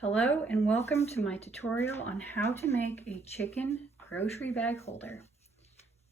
Hello and welcome to my tutorial on how to make a chicken grocery bag holder.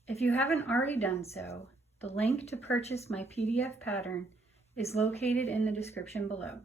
If you haven't already done so, the link to purchase my PDF pattern is located in the description below.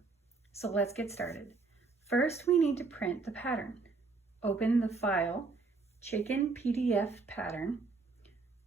So let's get started. First, we need to print the pattern. Open the file, Chicken PDF Pattern.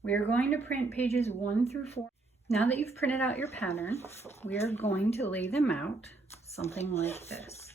We are going to print pages 1 through 4. Now that you've printed out your pattern, we are going to lay them out something like this.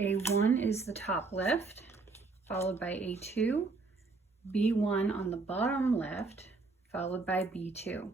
A1 is the top left, followed by A2, B1 on the bottom left, followed by B2.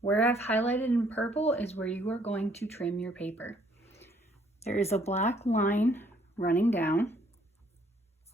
Where I've highlighted in purple is where you are going to trim your paper. There is a black line running down,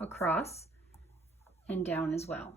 across, and down as well.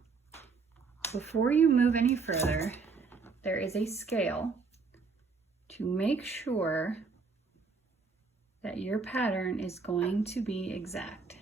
Before you move any further, there is a scale to make sure that your pattern is going to be exact.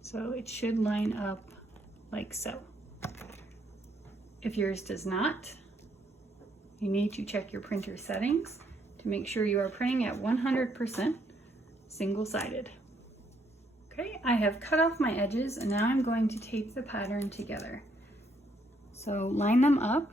So it should line up like so. If yours does not, you need to check your printer settings to make sure you are printing at 100% single-sided. Okay, I have cut off my edges and now I'm going to tape the pattern together. So line them up.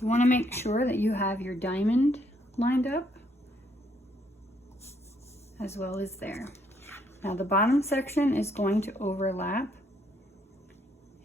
You want to make sure that you have your diamond lined up as well as there. Now the bottom section is going to overlap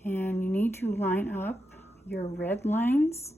and you need to line up your red lines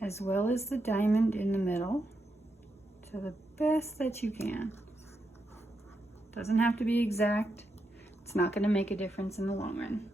as well as the diamond in the middle to the best that you can. Doesn't have to be exact. It's not going to make a difference in the long run.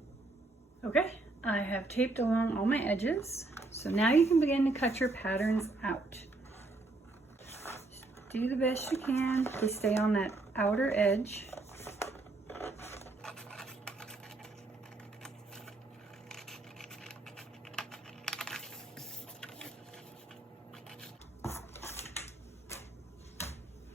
Okay, I have taped along all my edges. So now you can begin to cut your patterns out. Do the best you can to stay on that outer edge.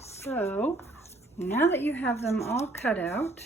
So now that you have them all cut out,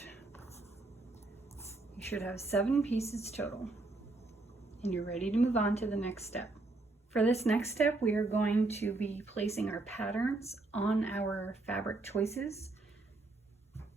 you should have 7 pieces total, and you're ready to move on to the next step. For this next step, we are going to be placing our patterns on our fabric choices.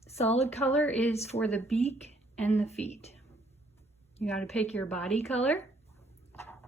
Solid color is for the beak and the feet. You got to pick your body color,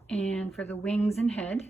and for the wings and head,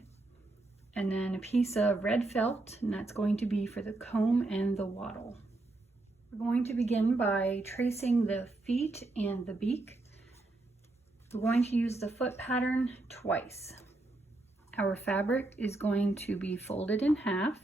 and then a piece of red felt, and that's going to be for the comb and the wattle. We're going to begin by tracing the feet and the beak. We're going to use the foot pattern twice. Our fabric is going to be folded in half.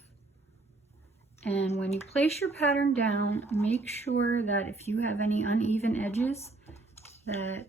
And when you place your pattern down, make sure that if you have any uneven edges, that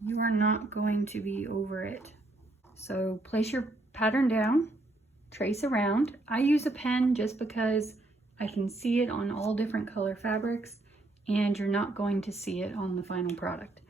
you are not going to be over it. So place your pattern down, trace around. I use a pen just because I can see it on all different color fabrics and you're not going to see it on the final product.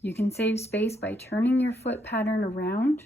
You can save space by turning your foot pattern around,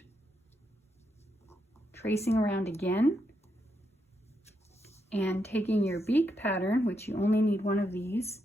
tracing around again, and taking your beak pattern, which you only need one of these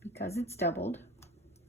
because it's doubled,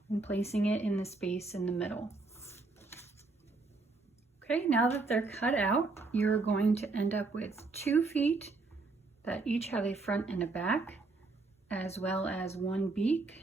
and placing it in the space in the middle. Okay, now that they're cut out, you're going to end up with 2 feet that each have a front and a back, as well as 1 beak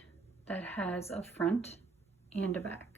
that has a front and a back.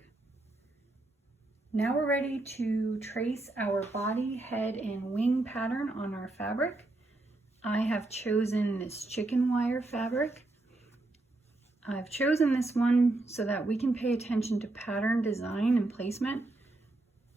Now we're ready to trace our body, head, and wing pattern on our fabric. I have chosen this chicken wire fabric. I've chosen this one so that we can pay attention to pattern design and placement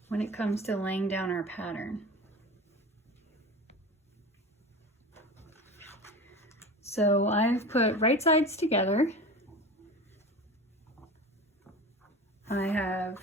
when it comes to laying down our pattern. So I've put right sides together. I have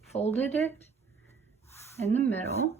folded it in the middle.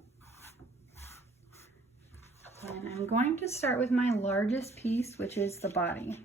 And I'm going to start with my largest piece, which is the body.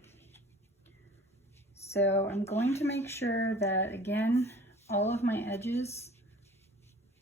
So I'm going to make sure that, again, all of my edges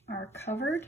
are covered.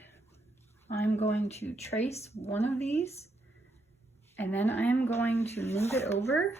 I'm going to trace one of these, and then I am going to move it over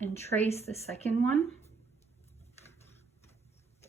and trace the second one.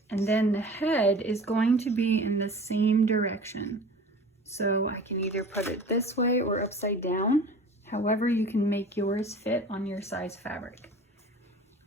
And then the head is going to be in the same direction. So I can either put it this way or upside down. However, you can make yours fit on your size fabric.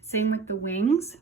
Same with the wings.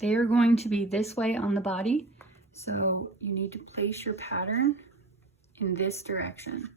They are going to be this way on the body. So you need to place your pattern in this direction.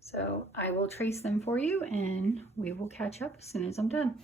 So I will trace them for you and we will catch up as soon as I'm done.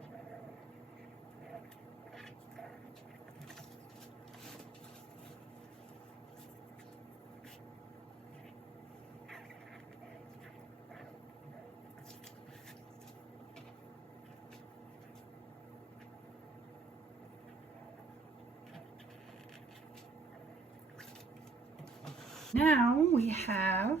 Now we have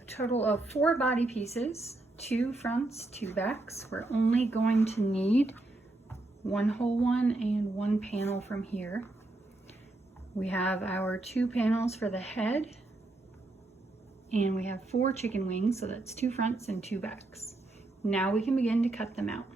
a total of 4 body pieces, 2 fronts, 2 backs. We're only going to need 1 whole one and 1 panel from here. We have our 2 panels for the head, and we have 4 chicken wings, so that's 2 fronts and 2 backs. Now we can begin to cut them out.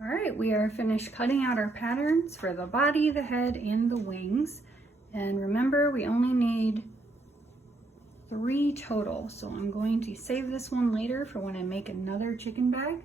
All right, we are finished cutting out our patterns for the body, the head, and the wings. And remember, we only need 3 total. So I'm going to save this one later for when I make another chicken bag.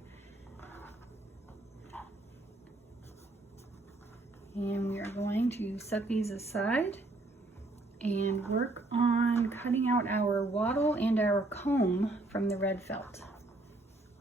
And we are going to set these aside and work on cutting out our wattle and our comb from the red felt.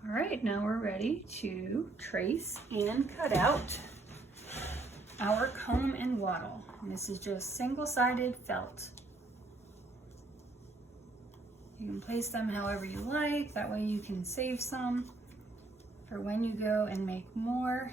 All right, now we're ready to trace and cut out our comb and wattle. And this is just single-sided felt. You can place them however you like. That way you can save some for when you go and make more.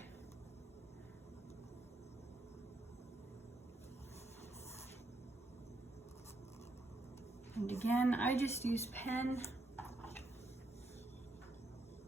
And again, I just use pen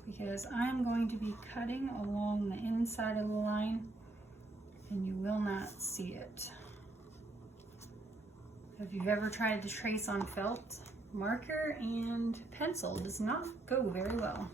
because I'm going to be cutting along the inside of the line and you will not see it. If you've ever tried to trace on felt, marker and pencil does not go very well.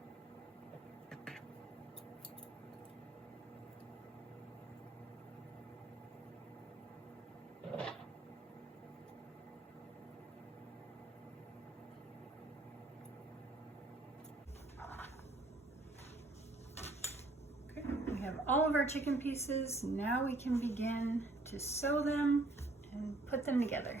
We have all of our chicken pieces. Now we can begin to sew them and put them together.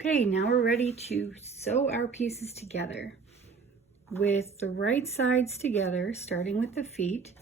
Okay, now we're ready to sew our pieces together. With the right sides together, starting with the feet,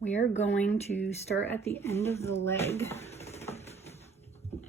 we are going to start at the end of the leg.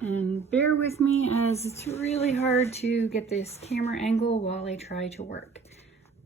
And bear with me as it's really hard to get this camera angle while I try to work.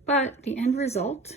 But the end result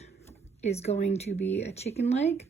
is going to be a chicken leg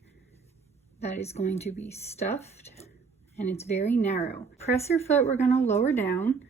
that is going to be stuffed, and it's very narrow. Presser foot we're going to lower down,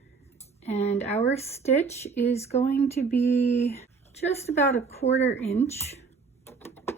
and our stitch is going to be just about 1/4 inch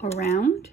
around.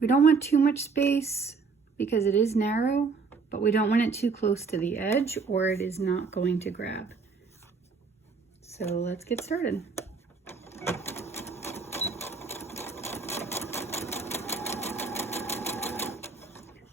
We don't want too much space because it is narrow, but we don't want it too close to the edge or it is not going to grab. So let's get started.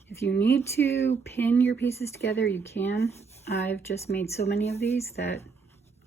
If you need to pin your pieces together, you can. I've just made so many of these that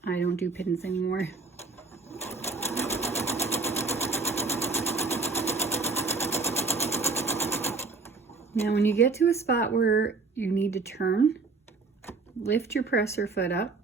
I don't do pins anymore. Now when you get to a spot where you need to turn, lift your presser foot up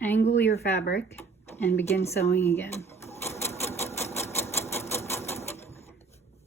angle your fabric and begin sewing again.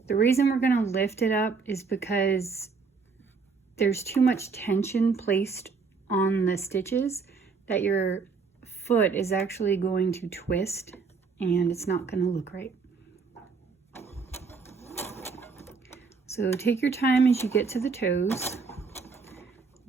The reason we're going to lift it up is because there's too much tension placed on the stitches that your foot is actually going to twist and it's not going to look right. So take your time as you get to the toes,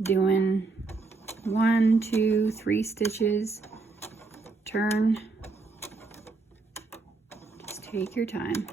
doing 1, 2, 3 stitches, turn, just take your time.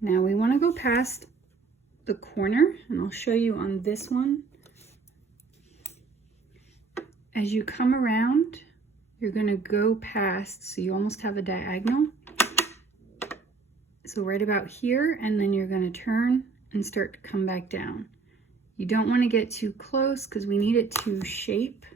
Now we want to go past the corner, and I'll show you on this one. As you come around, you're going to go past, so you almost have a diagonal. So right about here, and then you're going to turn and start to come back down. You don't want to get too close because we need it to shape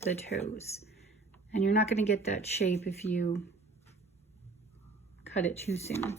the toes. And you're not going to get that shape if you cut it too soon.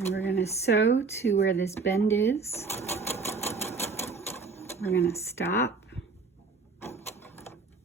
And we're going to sew to where this bend is. We're going to stop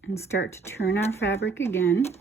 and start to turn our fabric again.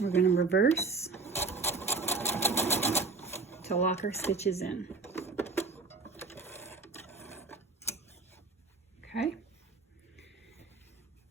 We're going to reverse to lock our stitches in. Okay,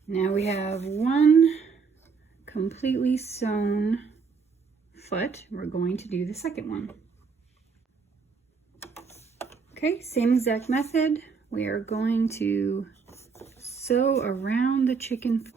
now we have one completely sewn foot. We're going to do the second one. Okay, same exact method. We are going to sew around the chicken foot.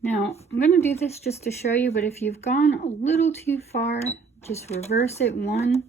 Now, I'm going to do this just to show you, but if you've gone a little too far, just reverse it one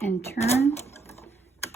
and turn,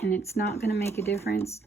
and it's not going to make a difference.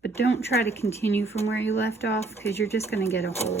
But don't try to continue from where you left off because you're just going to get a hole.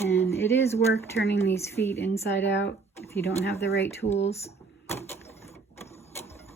And it is work turning these feet inside out if you don't have the right tools.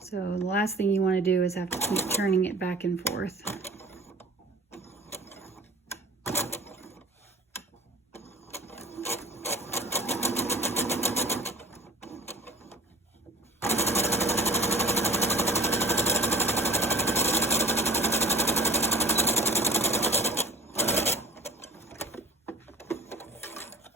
So the last thing you want to do is have to keep turning it back and forth.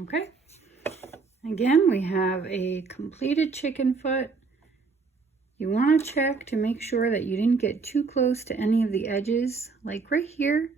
Okay, again, we have a completed chicken foot. You want to check to make sure that you didn't get too close to any of the edges. Like right here,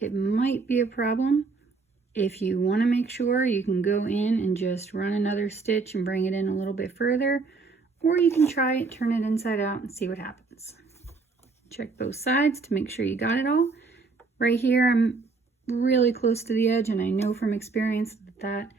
it might be a problem. If you want to make sure, you can go in and just run another stitch and bring it in a little bit further, or you can try it, turn it inside out and see what happens. Check both sides to make sure you got it all. Right here, I'm really close to the edge, and I know from experience that that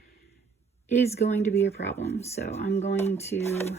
is going to be a problem. So I'm going to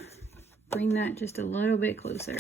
bring that just a little bit closer.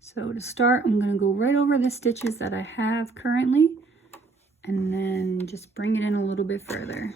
So to start, I'm going to go right over the stitches that I have currently, and then just bring it in a little bit further.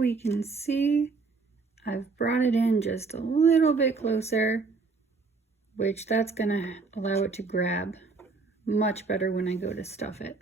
we can see I've brought it in just a little bit closer, which that's gonna allow it to grab much better when I go to stuff it.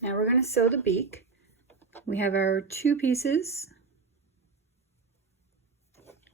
Now we're gonna sew the beak. We have our 2 pieces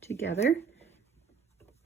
together.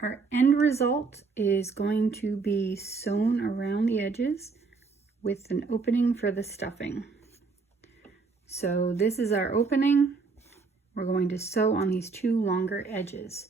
Our end result is going to be sewn around the edges with an opening for the stuffing. So this is our opening. We're going to sew on these 2 longer edges.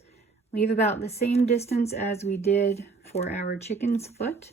Leave about the same distance as we did for our chicken's foot.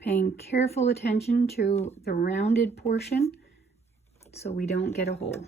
Paying careful attention to the rounded portion so we don't get a hole.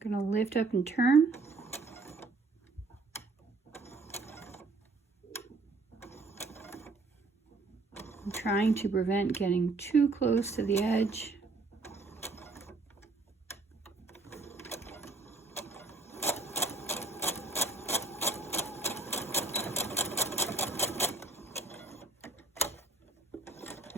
Gonna lift up and turn. I'm trying to prevent getting too close to the edge.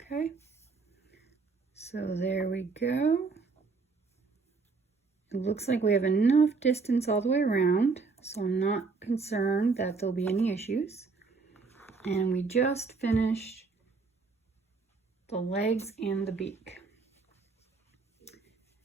Okay, so there we go. It looks like we have enough distance all the way around, so I'm not concerned that there'll be any issues. And we just finished the legs and the beak.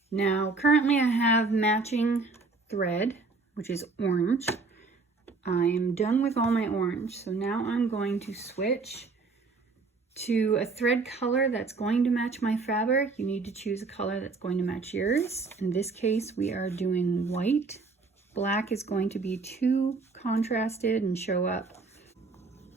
Now, currently I have matching thread, which is orange. I am done with all my orange, so now I'm going to switch to a thread color that's going to match my fabric. You need to choose a color that's going to match yours. In this case, we are doing white. Black is going to be too contrasted and show up.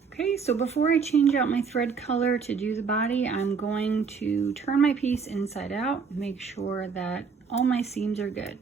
Okay, so before I change out my thread color to do the body, I'm going to turn my piece inside out, make sure that all my seams are good.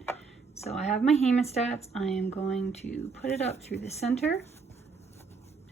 So I have my hemostats. I am going to put it up through the center,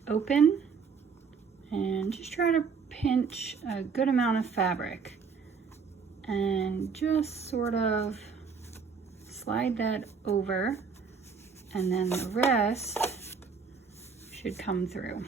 open, and just try to pinch a good amount of fabric and just sort of slide that over, and then the rest should come through.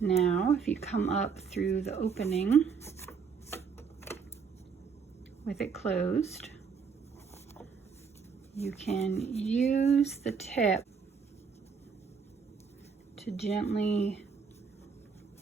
Now, if you come up through the opening with it closed, you can use the tip to gently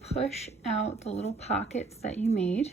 push out the little pockets that you made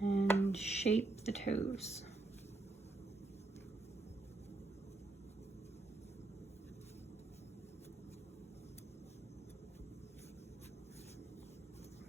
and shape the toes.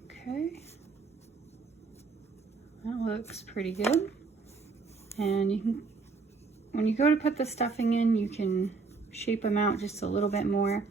Okay, that looks pretty good. And you can, when you go to put the stuffing in, you can shape them out just a little bit more.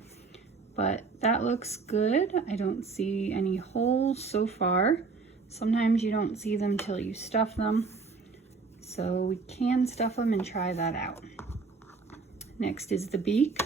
But that looks good. I don't see any holes so far. Sometimes you don't see them till you stuff them. So we can stuff them and try that out. Next is the beak.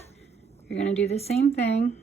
You're gonna do the same thing.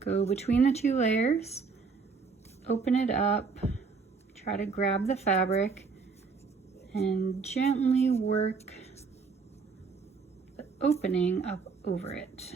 Go between the 2 layers, open it up, try to grab the fabric, and gently work the opening up over it.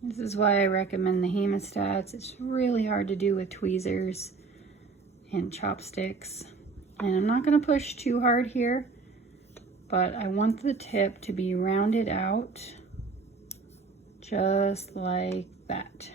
This is why I recommend the hemostats. It's really hard to do with tweezers and chopsticks. And I'm not going to push too hard here, but I want the tip to be rounded out just like that.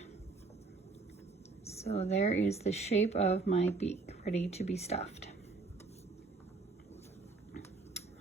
So there is the shape of my beak ready to be stuffed.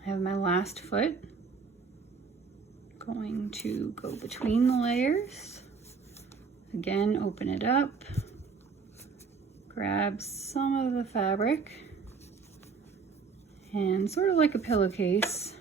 I have my last foot. Going to go between the layers. Again, open it up, grab some of the fabric, and sort of like a pillowcase,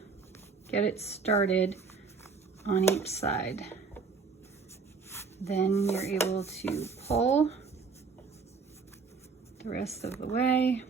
get it started on each side. Then you're able to pull the rest of the way,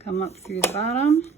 come up through the bottom,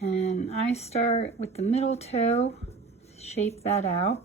and I start with the middle toe, shape that out.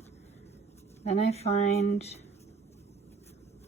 Then I find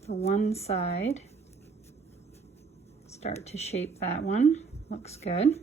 the one side, start to shape that one. Looks good.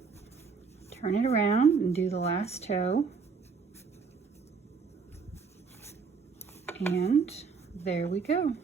Turn it around and do the last toe. And there we go.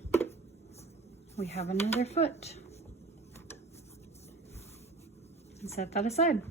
We have another foot. And set that aside.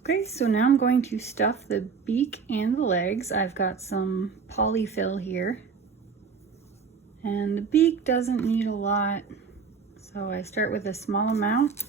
Okay, so now I'm going to stuff the beak and the legs. I've got some polyfill here. And the beak doesn't need a lot, so I start with a small amount.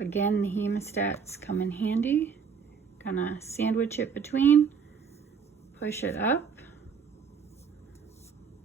Again, the hemostats come in handy. Gonna sandwich it between, push it up,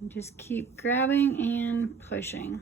and just keep grabbing and pushing.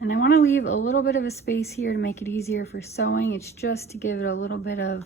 And I want to leave a little bit of a space here to make it easier for sewing. It's just to give it a little bit of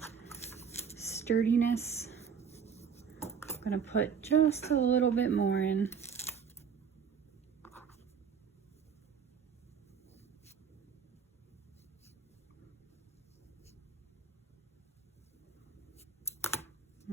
sturdiness. I'm going to put just a little bit more in.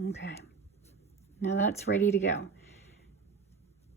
Okay, now that's ready to go.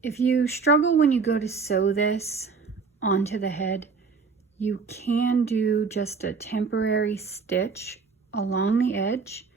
If you struggle when you go to sew this onto the head, you can do just a temporary stitch along the edge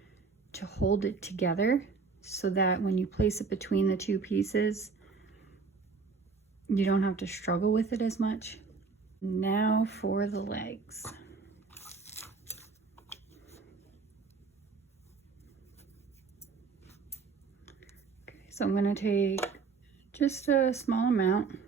to hold it together so that when you place it between the two pieces, you don't have to struggle with it as much. Now for the legs. Okay, so I'm going to take just a small amount.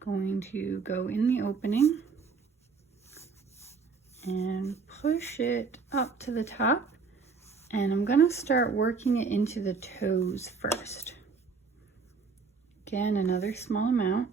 Going to go in the opening and push it up to the top, and I'm going to start working it into the toes first. Again, another small amount.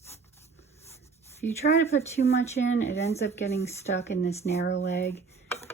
If you try to put too much in, it ends up getting stuck in this narrow leg,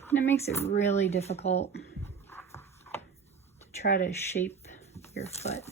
and it makes it really difficult to try to shape your foot.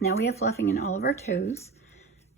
Now we have fluffing in all of our toes,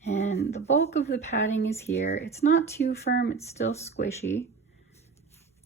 and the bulk of the padding is here. It's not too firm, it's still squishy.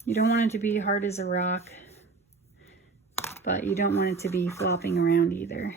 You don't want it to be hard as a rock, but you don't want it to be flopping around either.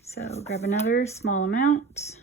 So grab another small amount,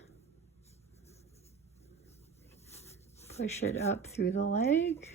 push it up through the leg.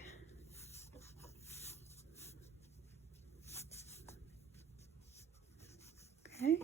Okay.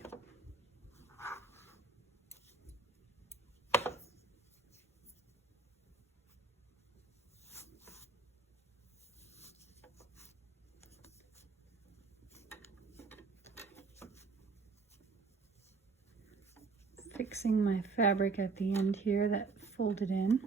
Fixing my fabric at the end here that folded in.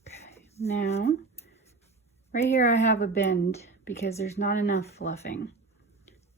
Okay, now right here I have a bend because there's not enough fluffing.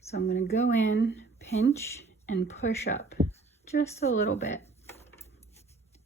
So I'm going to go in, pinch, and push up just a little bit.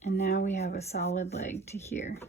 And now we have a solid leg to here.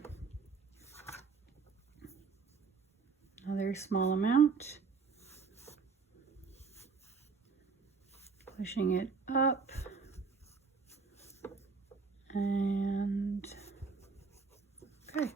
Another small amount. Pushing it up. And okay,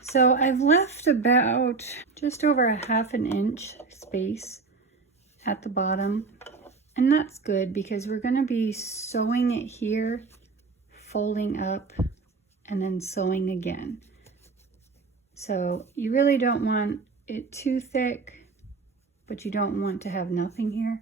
so I've left about just over a ½ inch space at the bottom, and that's good because we're going to be sewing it here, folding up, and then sewing again. So you really don't want it too thick, but you don't want to have nothing here.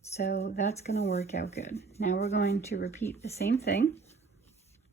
So that's going to work out good. Now we're going to repeat the same thing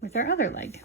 with our other leg.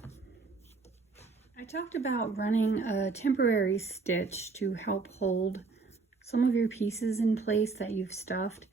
I talked about running a temporary stitch to help hold some of your pieces in place that you've stuffed.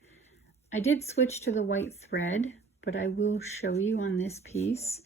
I did switch to the white thread, but I will show you on this piece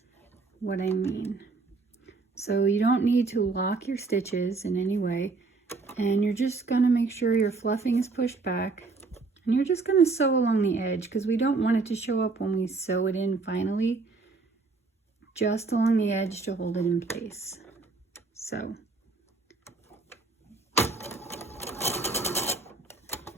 what I mean. So you don't need to lock your stitches in any way, and you're just going to make sure your fluffing is pushed back. And you're just going to sew along the edge because we don't want it to show up when we sew it in finally. Just along the edge to hold it in place. So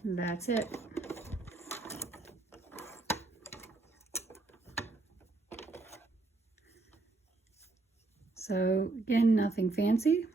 That's it. So again, nothing fancy.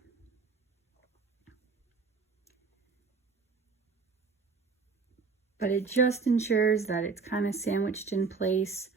But it just ensures that it's kind of sandwiched in place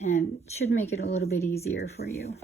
and should make it a little bit easier for you.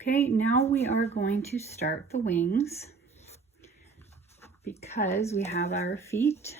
Okay, now we are going to start the wings because we have our feet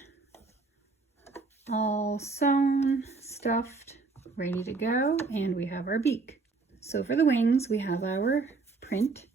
all sewn, stuffed, ready to go, and we have our beak. So for the wings, we have our print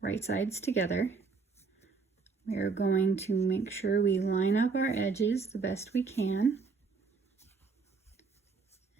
right sides together. We are going to make sure we line up our edges the best we can.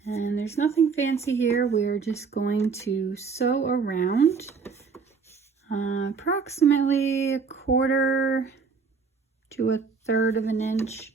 And there's nothing fancy here. We're just going to sew around approximately 1/4 to 1/3 of an inch,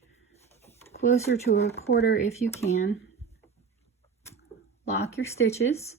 closer to 1/4 if you can. Lock your stitches.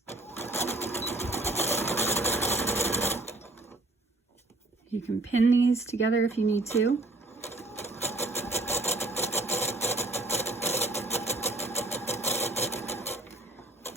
You can pin these together if you need to.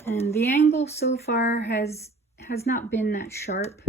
And the angle so far has not been that sharp,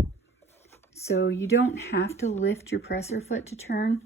so you don't have to lift your presser foot to turn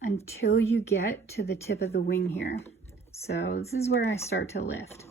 until you get to the tip of the wing here. So this is where I start to lift.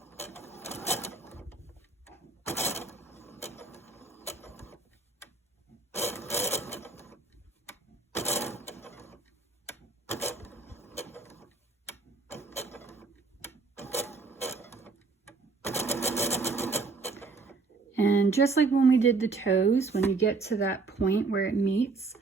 And just like when we did the toes, when you get to that point where it meets,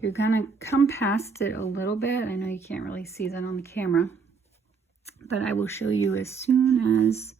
you're gonna come past it a little bit. I know you can't really see that on the camera, but I will show you as soon as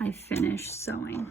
I finish sewing.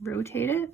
Rotate it.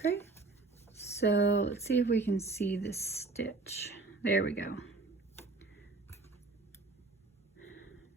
Okay, so let's see if we can see the stitch. There we go.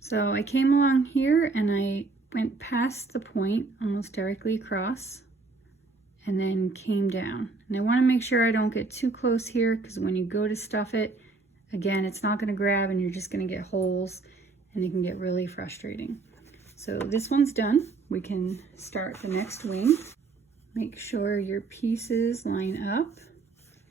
So I came along here and I went past the point almost directly across and then came down. And I want to make sure I don't get too close here, because when you go to stuff it, again, it's not going to grab and you're just going to get holes and it can get really frustrating. So this one's done. We can start the next wing. Make sure your pieces line up,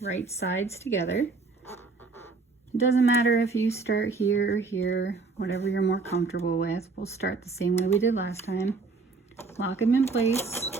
right sides together. It doesn't matter if you start here or here, whatever you're more comfortable with. We'll start the same way we did last time. Lock them in place.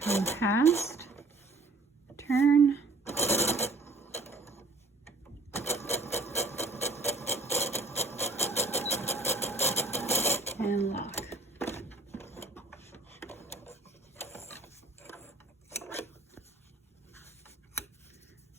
Come past, turn, and lock.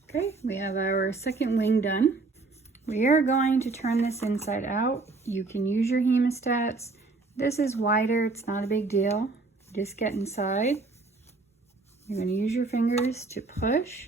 Okay, we have our second wing done. We are going to turn this inside out. You can use your hemostats. This is wider, it's not a big deal. Just get inside. You're going to use your fingers to push,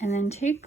and then take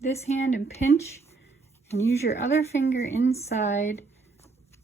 this hand and pinch, and use your other finger inside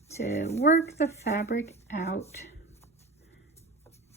to work the fabric out,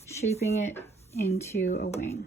shaping it into a wing.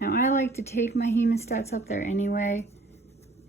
Now I like to take my hemostats up there anyway,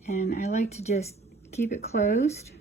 and I like to just keep it closed,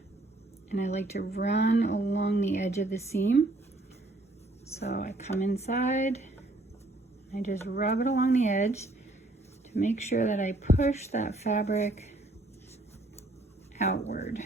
and I like to run along the edge of the seam. So I come inside, I just rub it along the edge to make sure that I push that fabric outward.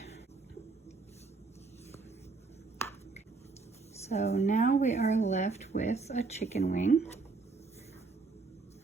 So now we are left with a chicken wing.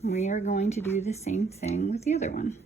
We are going to do the same thing with the other one.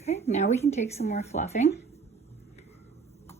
Okay, now we can take some more fluffing,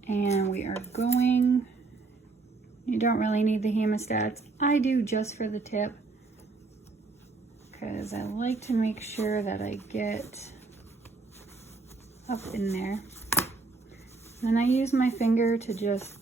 and we are going, you don't really need the hemostats. I do just for the tip, because I like to make sure that I get up in there. Then I use my finger to just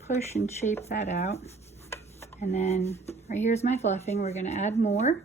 push and shape that out. And then right here's my fluffing. We're gonna add more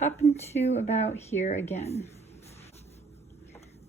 up into about here again.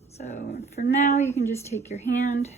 So for now, you can just take your hand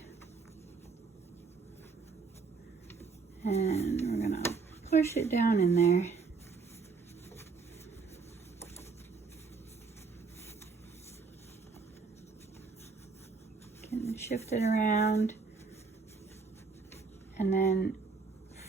and we're gonna push it down in there. Can shift it around and then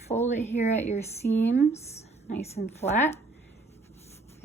fold it here at your seams, nice and flat.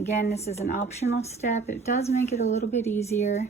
Again, this is an optional step. It does make it a little bit easier.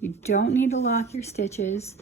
You don't need to lock your stitches,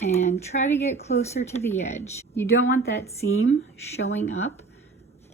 and try to get closer to the edge. You don't want that seam showing up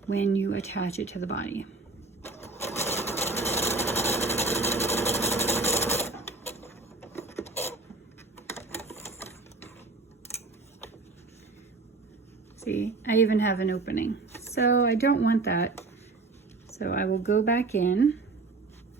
when you attach it to the body. See, I even have an opening, so I don't want that. So I will go back in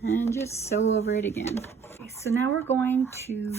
and just sew over it again. Okay, so now we're going to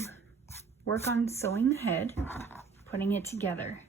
work on sewing the head, putting it together.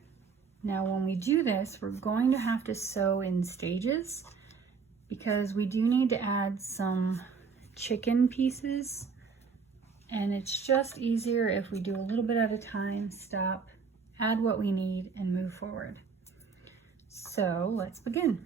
Now when we do this, we're going to have to sew in stages because we do need to add some chicken pieces, and it's just easier if we do a little bit at a time, stop, add what we need, and move forward. So let's begin.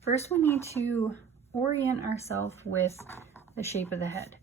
First, we need to orient ourselves with the shape of the head.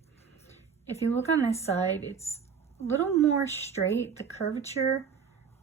If you look on this side, it's a little more straight. The curvature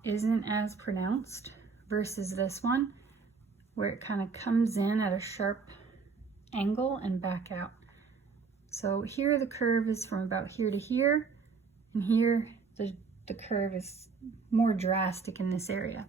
isn't as pronounced versus this one, where it kind of comes in at a sharp angle and back out. So here the curve is from about here to here, and here the curve is more drastic in this area.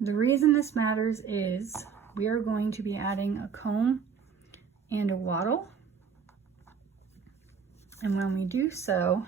The reason this matters is we are going to be adding a comb and a wattle. And when we do so,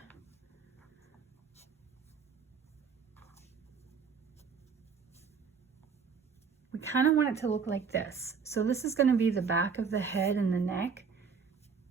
we kind of want it to look like this. So this is going to be the back of the head and the neck.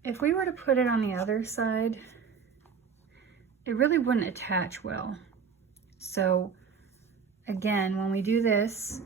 If we were to put it on the other side, it really wouldn't attach well. So again, when we do this,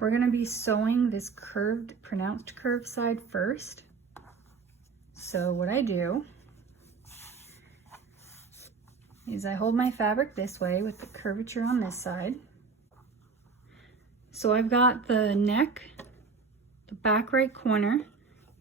we're going to be sewing this curved, pronounced curved side first. So what I do is I hold my fabric this way with the curvature on this side. So I've got the neck, the back right corner.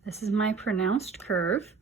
This is my pronounced curve,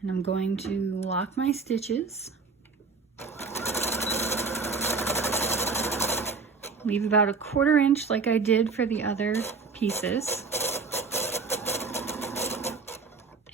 and I'm going to lock my stitches. Leave about a 1/4 inch like I did for the other pieces.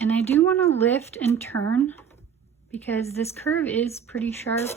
And I do want to lift and turn because this curve is pretty sharp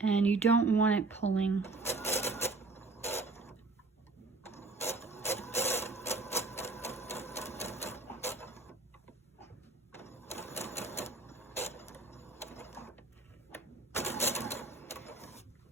and you don't want it pulling.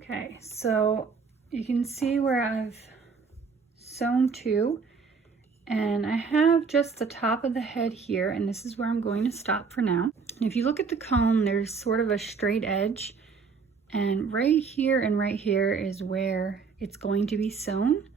Okay, so you can see where I've sewn to, and I have just the top of the head here, and this is where I'm going to stop for now. And if you look at the comb, there's sort of a straight edge, and right here is where it's going to be sewn.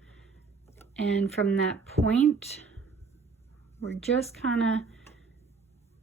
And from that point, we're just kind of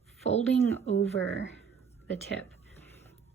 folding over the tip.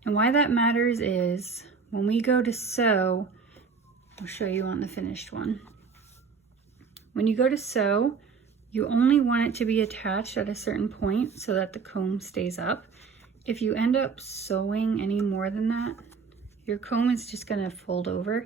And why that matters is when we go to sew, I'll show you on the finished one. When you go to sew, you only want it to be attached at a certain point so that the comb stays up. If you end up sewing any more than that, your comb is just going to fold over,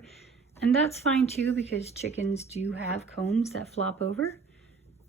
And that's fine too, because chickens do have combs that flop over,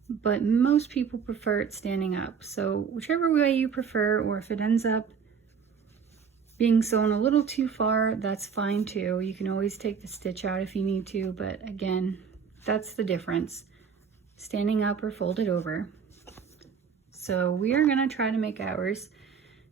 but most people prefer it standing up. So whichever way you prefer, or if it ends up being sewn a little too far, that's fine too. You can always take the stitch out if you need to, but again, that's the difference, standing up or folded over. So we are gonna try to make ours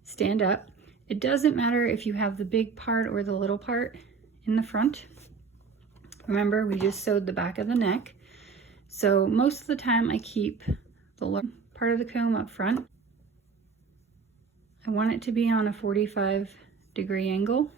stand up. It doesn't matter if you have the big part or the little part in the front. Remember, we just sewed the back of the neck. So most of the time I keep the lower part of the comb up front. I want it to be on a 45-degree angle.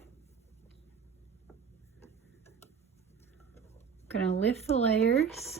I'm gonna lift the layers.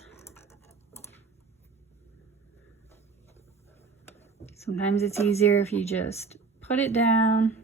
Sometimes it's easier if you just put it down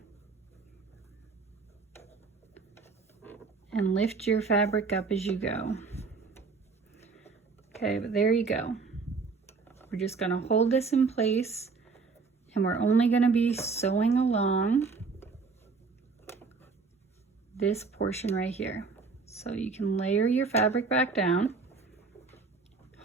and lift your fabric up as you go. Okay, but there you go. We're just gonna hold this in place, and we're only gonna be sewing along this portion right here. So you can layer your fabric back down,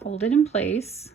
hold it in place.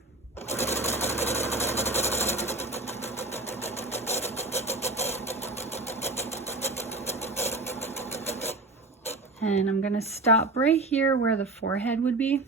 And I'm gonna stop right here where the forehead would be,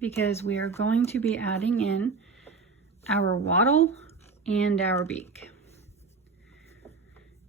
because we are going to be adding in our wattle and our beak.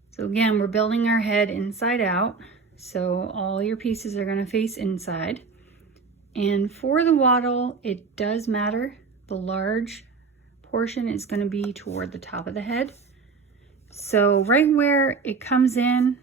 So again, we're building our head inside out, so all your pieces are gonna face inside. And for the wattle, it does matter. The large portion is gonna be toward the top of the head. So right where it comes in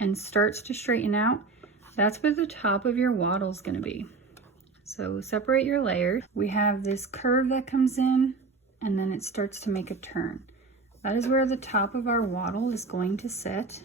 and starts to straighten out, that's where the top of your wattle is going to be. So separate your layers. We have this curve that comes in, and then it starts to make a turn. That is where the top of our wattle is going to sit,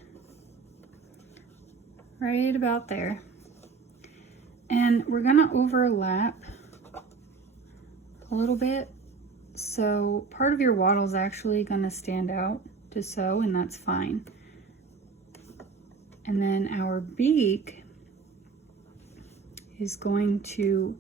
right about there. And we're going to overlap a little bit, so part of your wattle is actually going to stand out to sew, and that's fine. And then our beak is going to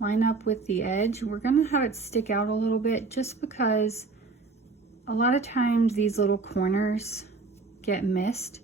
line up with the edge. We're going to have it stick out a little bit, just because a lot of times these little corners get missed,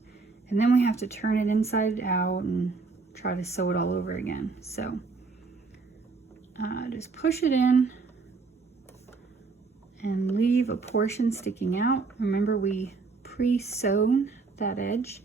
and then we have to turn it inside out and try to sew it all over again. So just push it in and leave a portion sticking out. Remember, we pre-sewn that edge,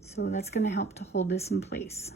so that's going to help to hold this in place.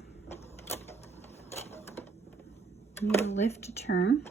You need to lift to turn.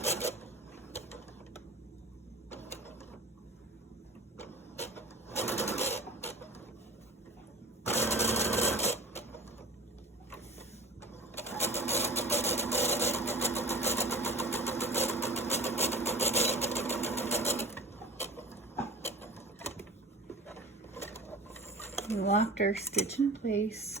We locked our stitch in place,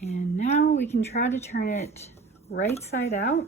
and now we can try to turn it right side out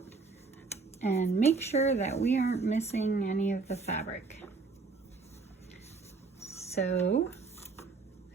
and make sure that we aren't missing any of the fabric. So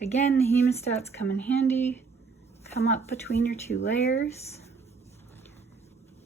again, the hemostats come in handy. Come up between your two layers,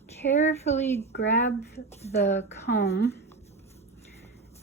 carefully grab the comb.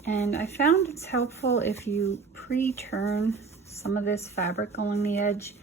And I found it's helpful if you pre-turn some of this fabric along the edge.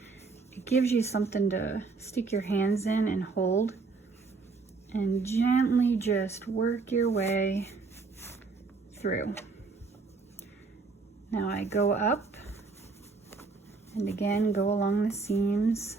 It gives you something to stick your hands in and hold, and gently just work your way through. Now I go up and again go along the seams,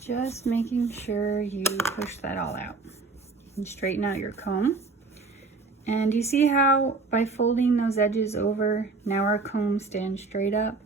just making sure you push that all out. You can straighten out your comb. And you see how by folding those edges over, now our comb stands straight up.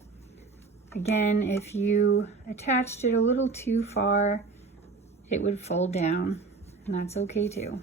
Again, if you attached it a little too far, it would fold down, and that's okay too.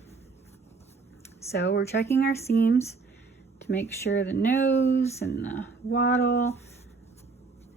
So we're checking our seams to make sure the nose and the wattle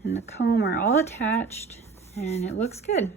and the comb are all attached, and it looks good.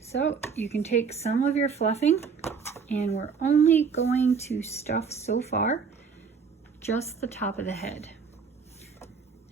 So you can take some of your fluffing And we're only going to stuff so far just the top of the head.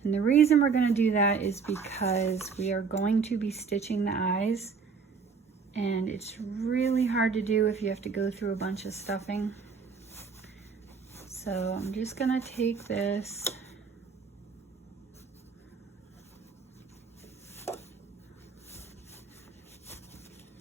And the reason we're going to do that is because we are going to be stitching the eyes, and it's really hard to do if you have to go through a bunch of stuffing. So I'm just going to take this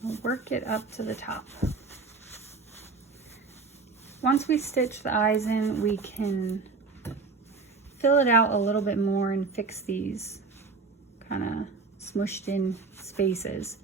and work it up to the top. Once we stitch the eyes in, we can fill it out a little bit more and fix these kind of smushed in spaces.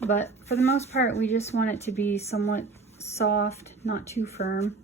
But for the most part, we just want it to be somewhat soft, not too firm,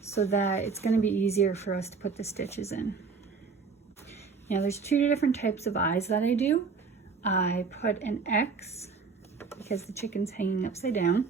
so that it's going to be easier for us to put the stitches in. Now there's two different types of eyes that I do. I put an X because the chicken's hanging upside down.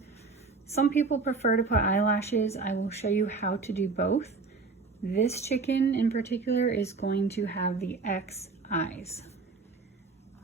Some people prefer to put eyelashes. I will show you how to do both. This chicken in particular is going to have the X eyes.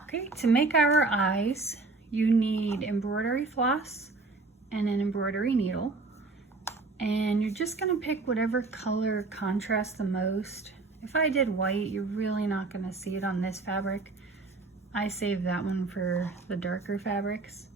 Okay, to make our eyes, you need embroidery floss and an embroidery needle. And you're just gonna pick whatever color contrasts the most. If I did white, you're really not gonna see it on this fabric. I saved that one for the darker fabrics.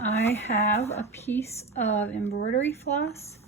I have a piece of embroidery floss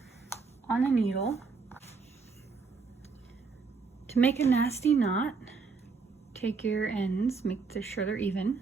on a needle. To make a nasty knot, take your ends, make sure they're even,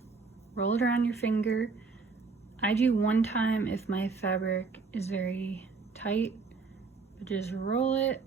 roll it around your finger. I do one time if my fabric is very tight, but just roll it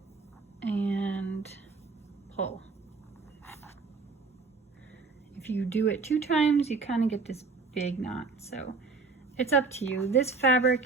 and pull. If you do it 2 times, you kind of get this big knot, so it's up to you. This fabric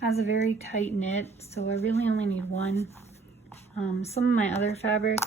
has a very tight knit, so I really only need one. Some of my other fabric,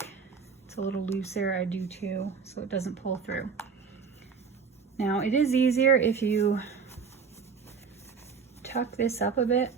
it's a little looser, I do too, so it doesn't pull through. Now it is easier if you tuck this up a bit.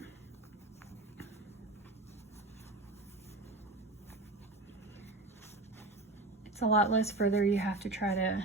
It's a lot less further you have to try to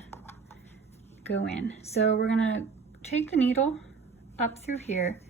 go in. So we're gonna take the needle up through here,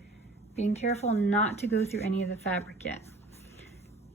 being careful not to go through any of the fabric yet.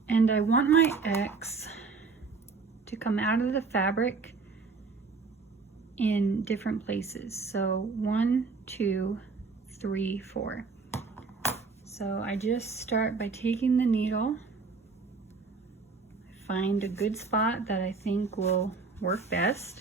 And I want my X to come out of the fabric in different places. So 1, 2, 3, 4. So I just start by taking the needle, find a good spot that I think will work best,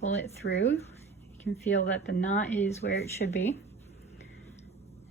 pull it through. You can feel that the knot is where it should be.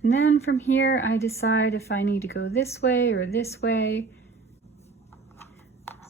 And then from here, I decide if I need to go this way or this way.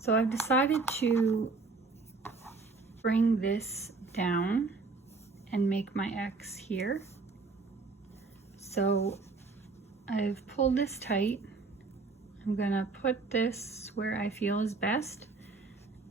So I've decided to bring this down and make my X here. So I've pulled this tight. I'm gonna put this where I feel is best,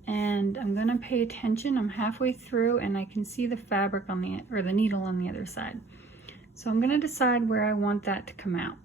and I'm gonna pay attention. I'm halfway through and I can see the fabric on the needle on the other side. So I'm gonna decide where I want that to come out.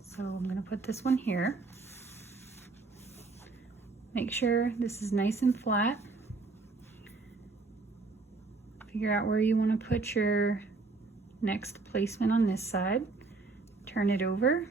So I'm gonna put this one here. Make sure this is nice and flat. Figure out where you want to put your next placement on this side. Turn it over.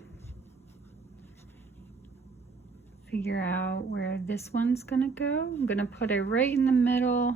Figure out where this one's gonna go. I'm gonna put it right in the middle,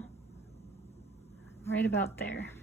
right about there.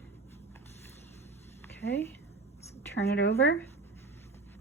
Okay, so turn it over.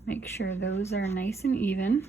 Make sure those are nice and even.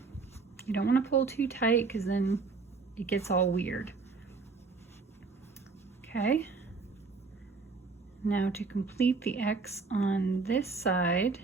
You don't want to pull too tight because then it gets all weird. Okay, now to complete the X on this side,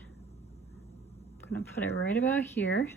I'm going to put it right about here.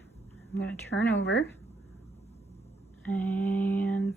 I'm going to turn over and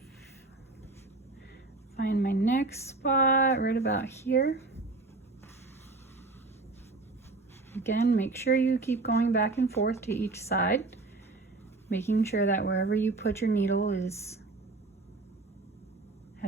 find my next spot right about here. Again, make sure you keep going back and forth to each side, making sure that wherever you put your needle has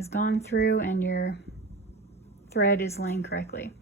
gone through and your thread is laying correctly.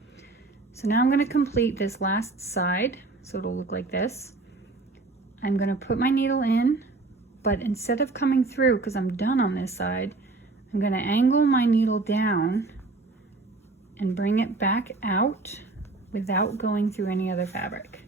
So now I'm going to complete this last side, so it'll look like this. I'm going to put my needle in, but instead of coming through, because I'm done on this side, I'm going to angle my needle down and bring it back out without going through any other fabric.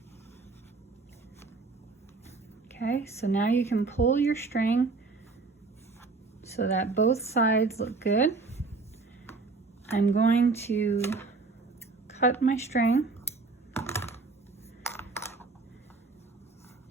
Okay, so now you can pull your string so that both sides look good. I'm going to cut my string.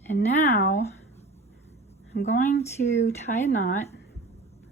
And now I'm going to tie a knot,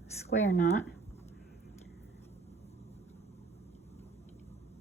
a square knot.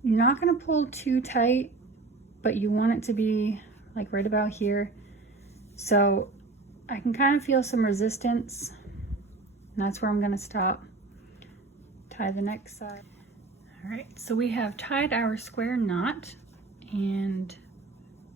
You're not going to pull too tight, but you want it to be like right about here. So I can kind of feel some resistance, and that's where I'm going to stop. Tie the next side. All right, so we have tied our square knot, and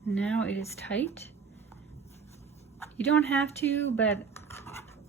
now it is tight. You don't have to, but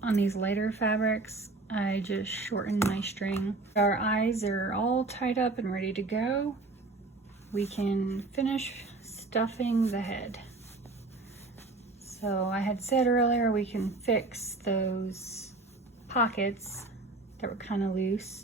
on these lighter fabrics, I just shorten my string. Our eyes are all tied up and ready to go. We can finish stuffing the head. So I had said earlier we can fix those pockets that were kind of loose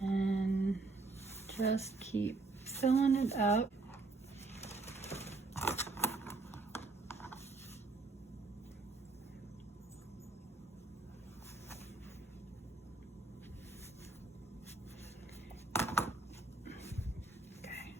and just keep filling it up. Okay,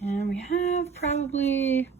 and we have probably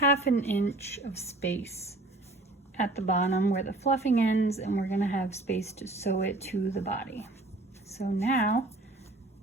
½ an inch of space at the bottom where the fluffing ends, and we're going to have space to sew it to the body. So now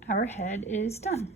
our head is done.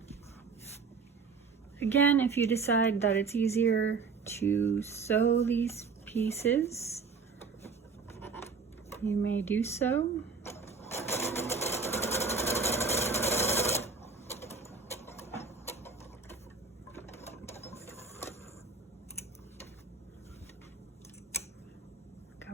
Again, if you decide that it's easier to sew these pieces, you may do so.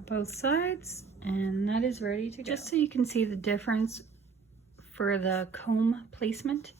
Both sides, and that is ready to go. Just so you can see the difference for the comb placement.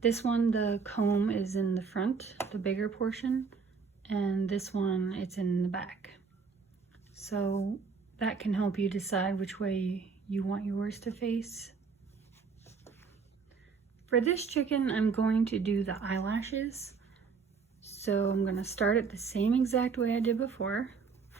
This one, the comb is in the front, the bigger portion, and this one, it's in the back. So that can help you decide which way you want yours to face. For this chicken, I'm going to do the eyelashes. So I'm going to start it the same exact way I did before.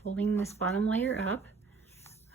Folding this bottom layer up.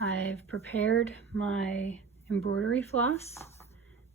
I've prepared my embroidery floss,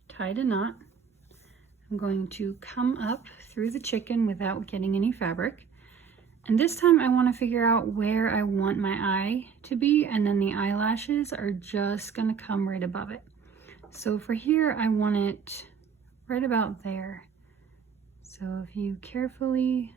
tied a knot. I'm going to come up through the chicken without getting any fabric. And this time I want to figure out where I want my eye to be, and then the eyelashes are just going to come right above it. So for here, I want it right about there. So if you carefully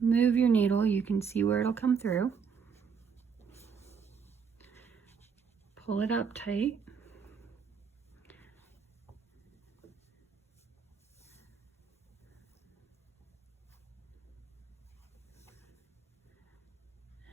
move your needle, you can see where it'll come through. Pull it up tight.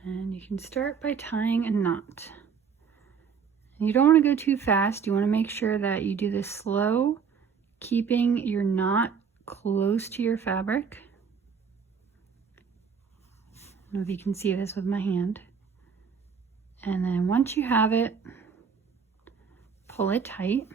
And you can start by tying a knot. And you don't want to go too fast. You want to make sure that you do this slow, keeping your knot close to your fabric. I don't know if you can see this with my hand. And then once you have it, pull it tight.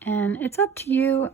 And it's up to you.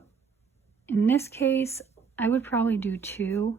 In this case, I would probably do 2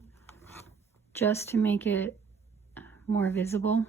just to make it more visible.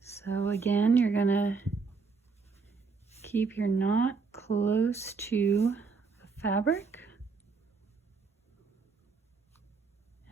So again, you're gonna keep your knot close to the fabric.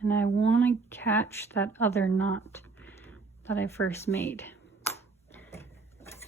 And I want to catch that other knot that I first made.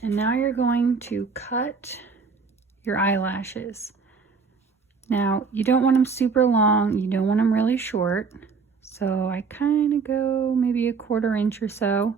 And now you're going to cut your eyelashes. Now, you don't want them super long, you don't want them really short. So I kind of go maybe 1/4 inch or so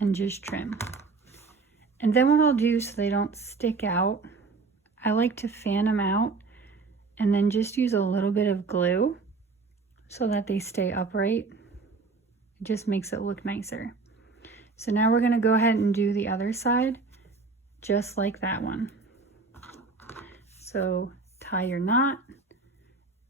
and just trim. And then what I'll do so they don't stick out, I like to fan them out and then just use a little bit of glue so that they stay upright. It just makes it look nicer. So now we're going to go ahead and do the other side just like that one. So tie your knot,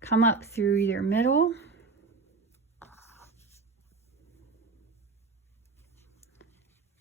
come up through your middle,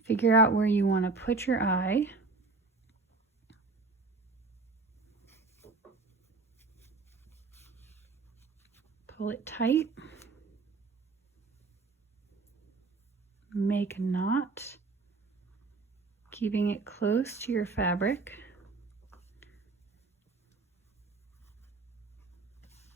figure out where you want to put your eye. Pull it tight. Make a knot, keeping it close to your fabric.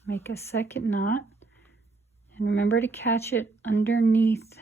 Make a second knot, and remember to catch it underneath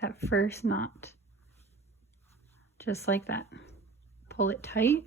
that first knot. Just like that. Pull it tight.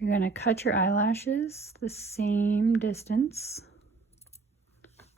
You're going to cut your eyelashes the same distance.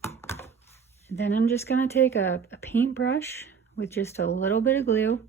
And then I'm just going to take a paintbrush with just a little bit of glue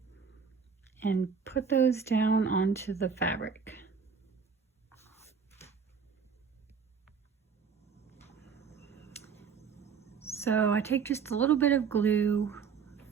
and put those down onto the fabric. So I take just a little bit of glue,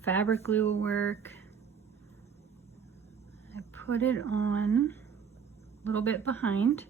fabric glue will work. I put it on a little bit behind.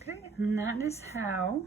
Okay, and that is how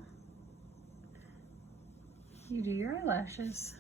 you do your eyelashes.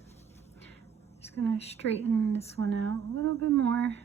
Just gonna straighten this one out a little bit more.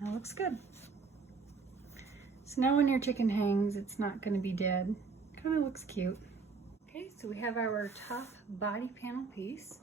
That looks good. So now when your chicken hangs, it's not gonna be dead. Kind of looks cute. Okay, so we have our top body panel piece,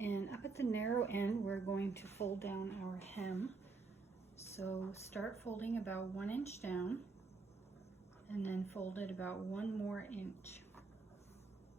and up at the narrow end, we're going to fold down our hem. So start folding about 1 inch down, and then fold it about 1 more inch.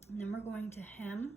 And then we're going to hem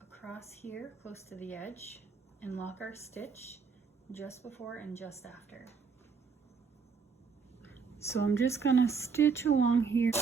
across here, close to the edge, and lock our stitch just before and just after. So I'm just gonna stitch along here.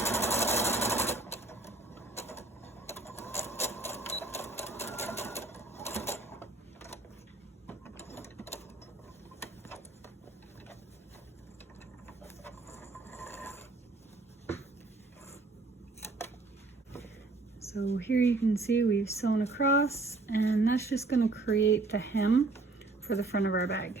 So here you can see we've sewn across, and that's just going to create the hem for the front of our bag.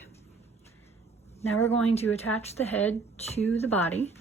Now we're going to attach the head to the body.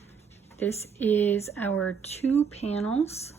This is our 2 panels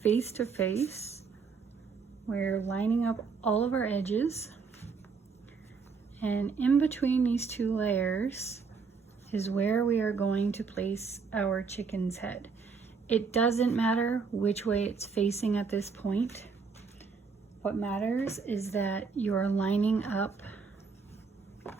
face to face. We're lining up all of our edges, and in between these 2 layers is where we are going to place our chicken's head. It doesn't matter which way it's facing at this point. What matters is that you're lining up. You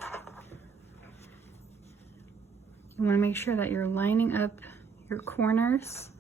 want to make sure that you're lining up your corners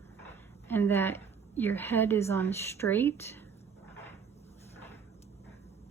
and that your head is on straight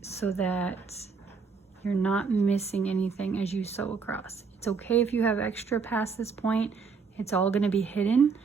so that you're not missing anything as you sew across. It's okay if you have extra past this point. It's all going to be hidden.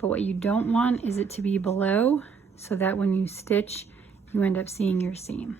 But what you don't want is it to be below, so that when you stitch, you end up seeing your seam.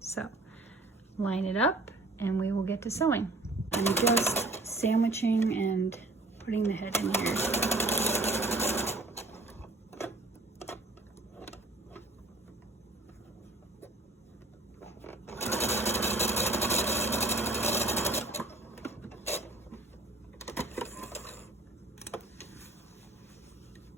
So line it up and we will get to sewing. I'm just sandwiching and putting the head in here.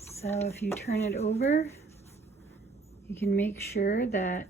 So if you turn it over, you can make sure that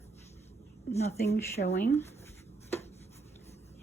nothing's showing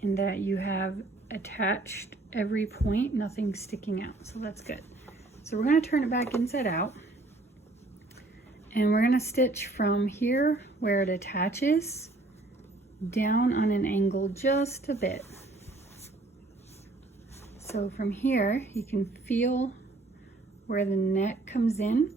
and that you have attached every point, nothing's sticking out. So that's good. So we're going to turn it back inside out, and we're going to stitch from here where it attaches down on an angle just a bit. So from here you can feel where the neck comes in.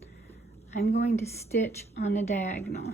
I'm going to stitch on a diagonal,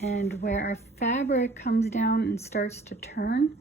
and where our fabric comes down and starts to turn,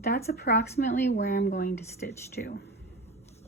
that's approximately where I'm going to stitch to.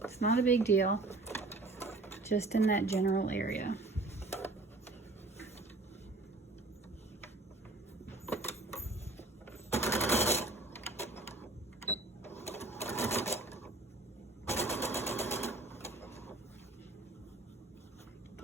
It's not a big deal, just in that general area.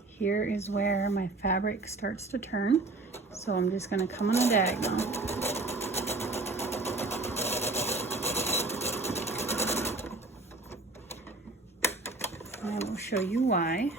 Here is where my fabric starts to turn, so I'm just going to come on a diagonal. show you why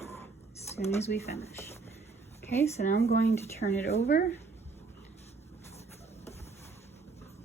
as soon as we finish. Okay, so now I'm going to turn it over.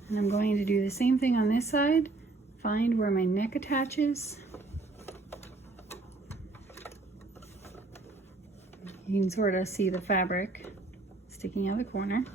And I'm going to do the same thing on this side. Find where my neck attaches. You can sort of see the fabric sticking out of the corner.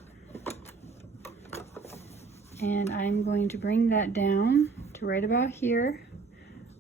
And I'm going to bring that down to right about here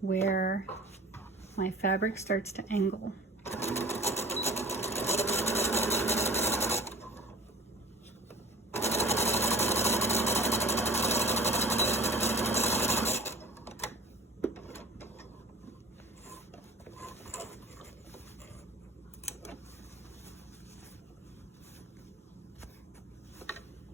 where my fabric starts to angle.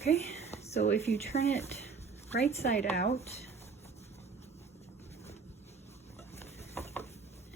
Okay, so if you turn it right side out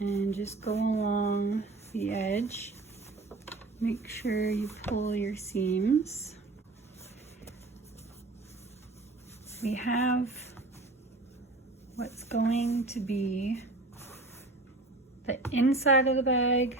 and just go along the edge, make sure you pull your seams. We have what's going to be the inside of the bag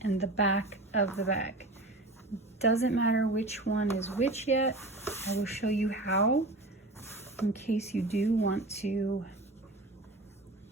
and the back of the bag. Doesn't matter which one is which yet. I will show you how in case you do want to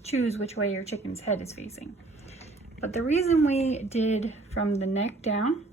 choose which way your chicken's head is facing. But the reason we did from the neck down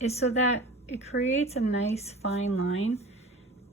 is so that it creates a nice fine line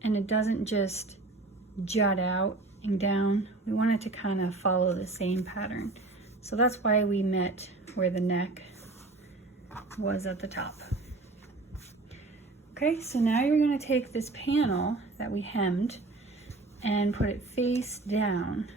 and it doesn't just jut out and down. We want it to kind of follow the same pattern. So that's why we met where the neck was at the top. Okay, so now you're going to take this panel that we hemmed and put it face down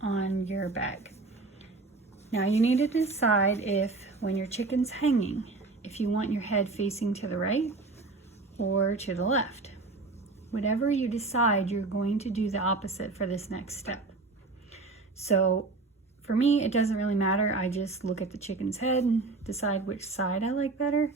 on your bag. Now you need to decide if, when your chicken's hanging, if you want your head facing to the right or to the left. Whatever you decide, you're going to do the opposite for this next step. So for me, it doesn't really matter. I just look at the chicken's head and decide which side I like better.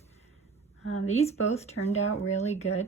These both turned out really good,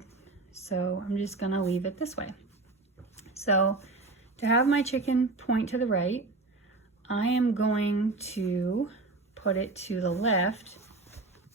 so I'm just gonna leave it this way. So to have my chicken point to the right, I am going to put it to the left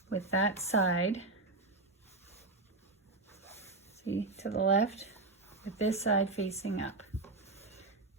with that side. See, to the left with this side facing up.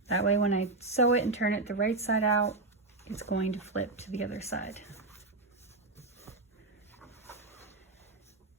That way when I sew it and turn it the right side out, it's going to flip to the other side.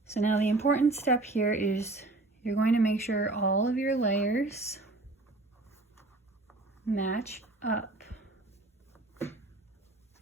So now the important step here is you're going to make sure all of your layers match up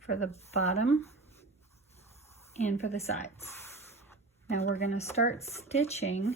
for the bottom and for the sides. Now we're going to start stitching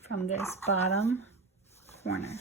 from this bottom corner.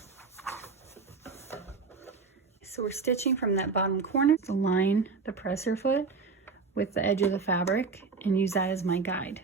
So we're stitching from that bottom corner to line the presser foot with the edge of the fabric and use that as my guide.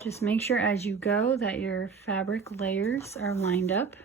Just make sure as you go that your fabric layers are lined up.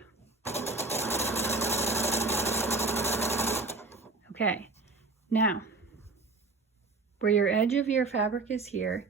Okay, now where your edge of your fabric is here,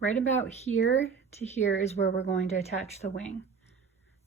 right about here to here is where we're going to attach the wing.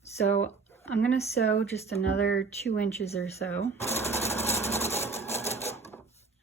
So I'm going to sew just another 2 inches or so.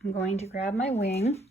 I'm going to grab my wing.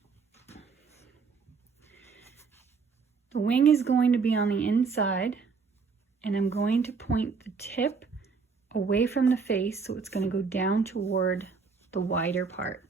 The wing is going to be on the inside, and I'm going to point the tip away from the face, so it's going to go down toward the wider part.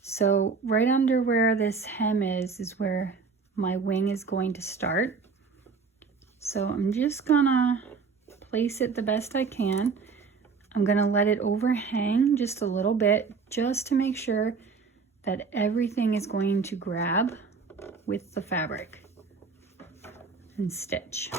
So right under where this hem is where my wing is going to start. So I'm just gonna place it the best I can. I'm gonna let it overhang just a little bit, just to make sure that everything is going to grab with the fabric and stitch.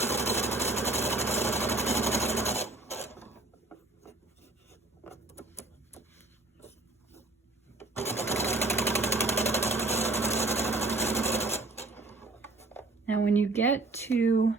Now when you get to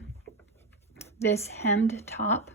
this hemmed top,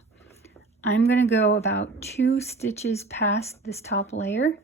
I'm going to go about 2 stitches past this top layer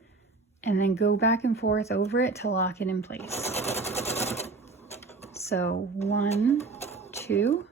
and then go back and forth over it to lock it in place. So 1, 2,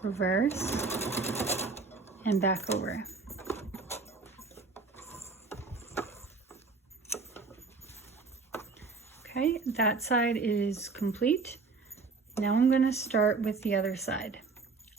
reverse, and back over. Okay, that side is complete. Now I'm going to start with the other side.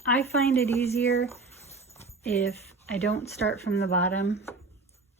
I find it easier if I don't start from the bottom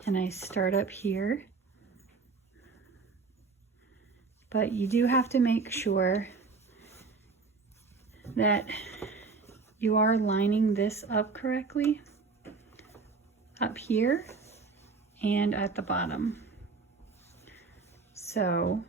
and I start up here. But you do have to make sure that you are lining this up correctly, up here and at the bottom. So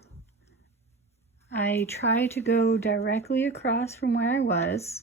I try to go directly across from where I was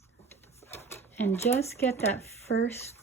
and just get that first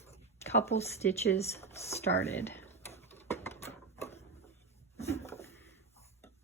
couple stitches started.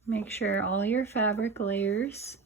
Make sure all your fabric layers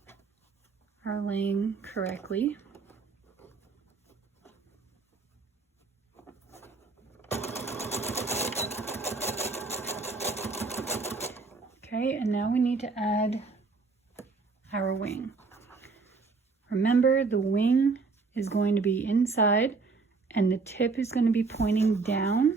are laying correctly. Okay, and now we need to add our wing. Remember, the wing is going to be inside and the tip is going to be pointing down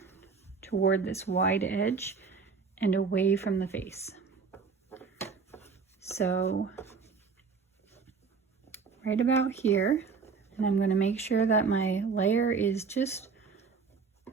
toward this wide edge and away from the face. So right about here, and I'm going to make sure that my layer is just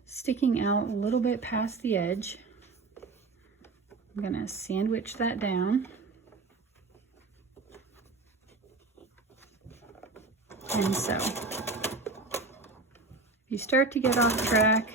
sticking out a little bit past the edge. I'm going to sandwich that down. And so, if you start to get off track,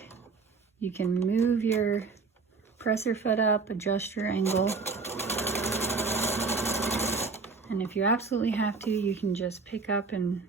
you can move your presser foot up, adjust your angle. And if you absolutely have to, you can just pick up and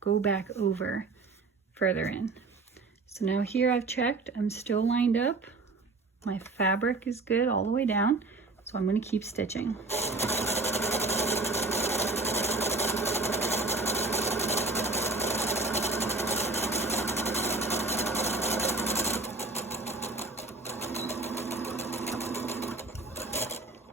go back over further in. So now here I've checked, I'm still lined up. My fabric is good all the way down, so I'm going to keep stitching.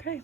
Okay,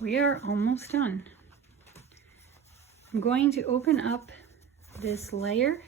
we are almost done. I'm going to open up this layer.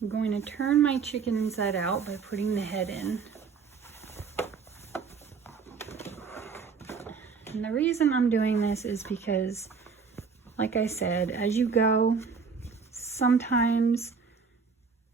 I'm going to turn my chicken inside out by putting the head in. And the reason I'm doing this is because, like I said, as you go, sometimes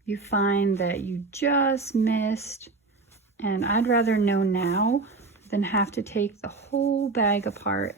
you find that you just missed, and I'd rather know now than have to take the whole bag apart.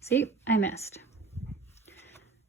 See, I missed.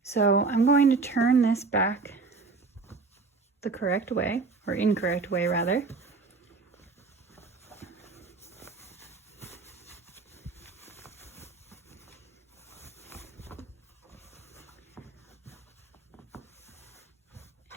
So I'm going to turn this back the correct way, or incorrect way rather.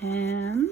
And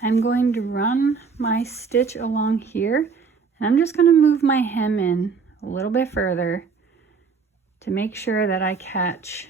I'm going to run my stitch along here, and I'm just going to move my hem in a little bit further to make sure that I catch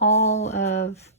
all of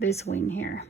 this wing here.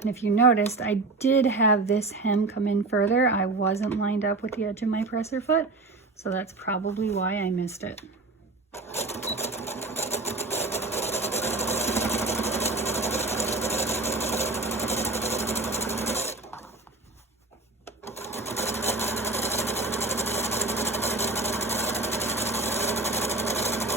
And if you noticed, I did have this hem come in further. I wasn't lined up with the edge of my presser foot, so that's probably why I missed it.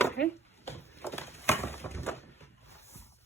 Okay,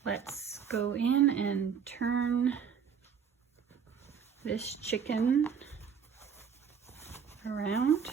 let's go in and turn this chicken around.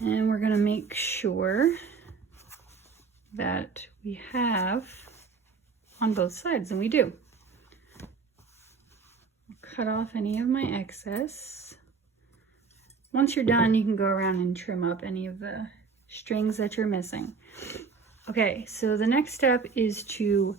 And we're going to make sure that we have on both sides, and we do. Cut off any of my excess. Once you're done, you can go around and trim up any of the strings that you're missing. Okay, so the next step is to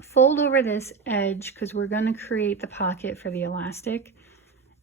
fold over this edge because we're going to create the pocket for the elastic.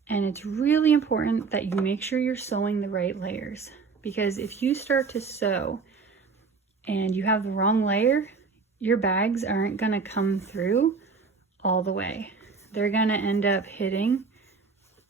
And it's really important that you make sure you're sewing the right layers, because if you start to sew and you have the wrong layer, your bags aren't going to come through all the way. They're going to end up hitting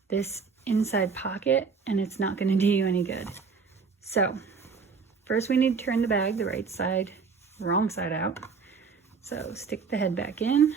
this inside pocket and it's not going to do you any good. So first we need to turn the bag the right side, wrong side out. So stick the head back in,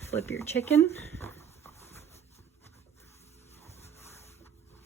flip your chicken.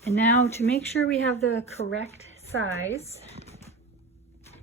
And now to make sure we have the correct size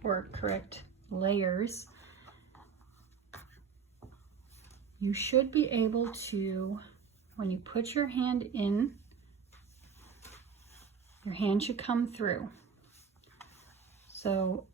or correct layers, you should be able to, when you put your hand in, your hand should come through. So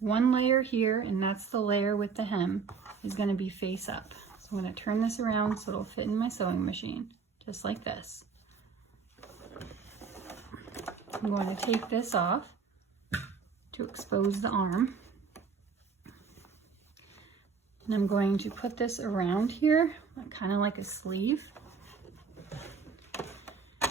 one layer here, and that's the layer with the hem, is going to be face up. So I'm going to turn this around so it'll fit in my sewing machine, just like this. I'm going to take this off to expose the arm. And I'm going to put this around here, kind of like a sleeve.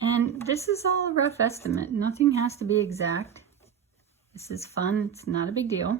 And this is all a rough estimate. Nothing has to be exact. This is fun. It's not a big deal.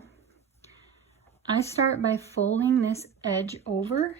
I start by folding this edge over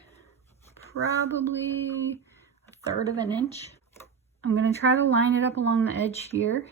probably 1/3 of an inch. I'm going to try to line it up along the edge here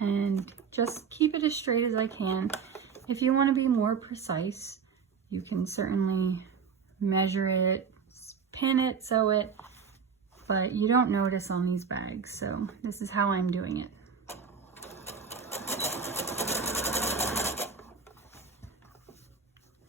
and just keep it as straight as I can. If you want to be more precise, you can certainly measure it, pin it, sew it, but you don't notice on these bags. So this is how I'm doing it.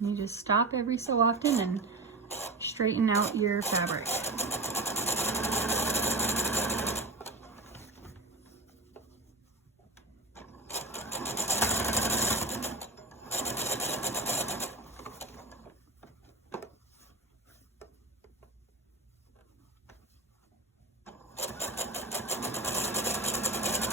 And you just stop every so often and straighten out your fabric.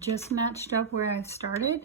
Just matched up where I started.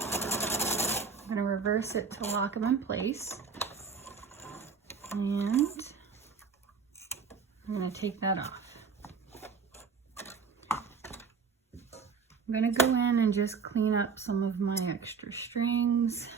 I'm going to reverse it to lock them in place. And I'm going to take that off. I'm going to go in and just clean up some of my extra strings,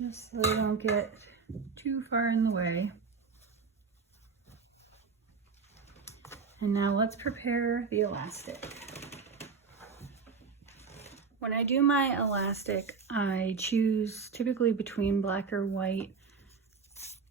just so they don't get too far in the way. And now let's prepare the elastic. When I do my elastic, I choose typically between black or white,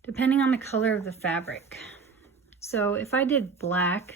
depending on the color of the fabric. So if I did black,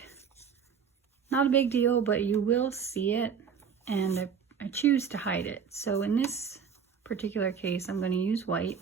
not a big deal, but you will see it, and I choose to hide it. So in this particular case, I'm going to use white,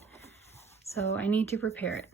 so I need to prepare it.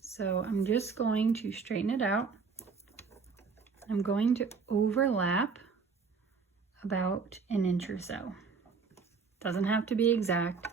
So I'm just going to straighten it out. I'm going to overlap about 1 inch or so. Doesn't have to be exact.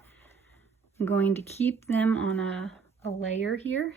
I'm going to keep them on a layer here.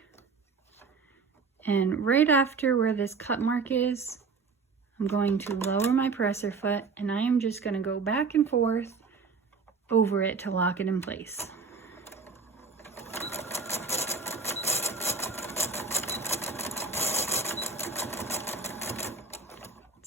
And right after where this cut mark is, I'm going to lower my presser foot, and I am just going to go back and forth over it to lock it in place.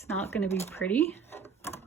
Not going to be pretty,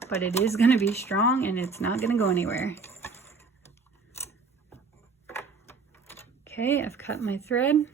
but it is going to be strong and it's not going to go anywhere. Okay, I've cut my thread.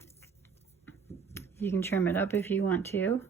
You can trim it up if you want to.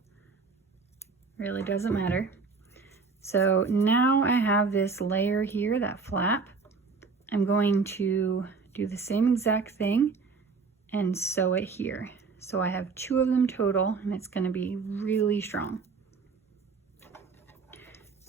Really doesn't matter. So now I have this layer here, that flap. I'm going to do the same exact thing and sew it here. So I have 2 of them total, and it's going to be really strong.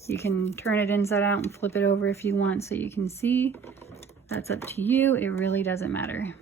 You can turn it inside out and flip it over if you want so you can see. That's up to you. It really doesn't matter.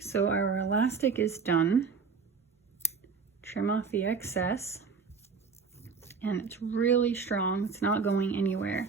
So our elastic is done. Trim off the excess. And it's really strong. It's not going anywhere.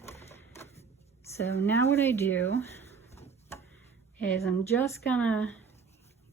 So now what I do is I'm just gonna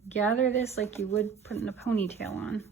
gather this like you would putting a ponytail on.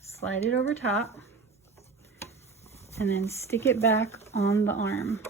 Slide it over top and then stick it back on the arm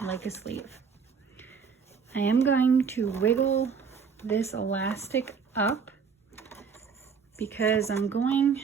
like a sleeve. I am going to wiggle this elastic up because I'm going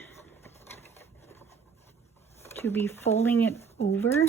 to be folding it over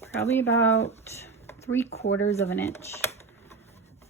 probably about 3/4 of an inch.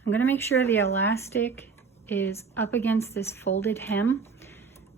I'm going to make sure the elastic is up against this folded hem,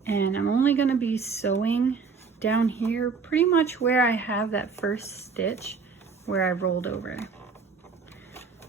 and I'm only going to be sewing down here pretty much where I have that first stitch where I rolled over.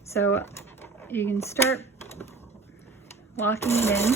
So you can start locking it in.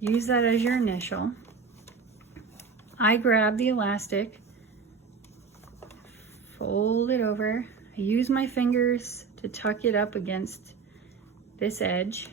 Use that as your initial. I grab the elastic, fold it over. I use my fingers to tuck it up against this edge.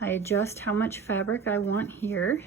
I adjust how much fabric I want here.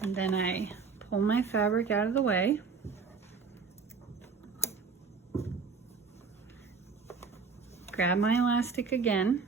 And then I pull my fabric out of the way. Grab my elastic again.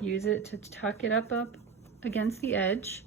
Use it to tuck it up against the edge.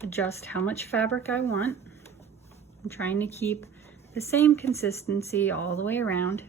Adjust how much fabric I want. I'm trying to keep the same consistency all the way around.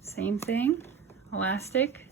Same thing, elastic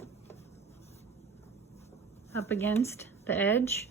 up against the edge,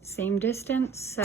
same distance, so.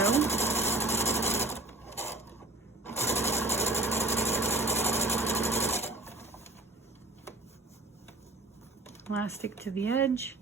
Elastic to the edge.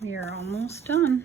We are almost done.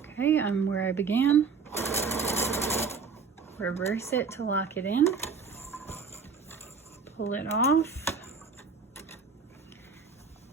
Okay, I'm where I began. Reverse it to lock it in. Pull it off.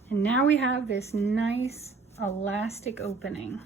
And now we have this nice elastic opening.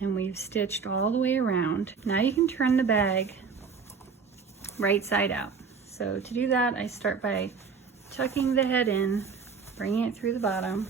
And we've stitched all the way around. Now you can turn the bag right side out. So to do that, I start by tucking the head in, bringing it through the bottom,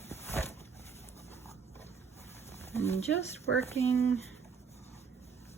and just working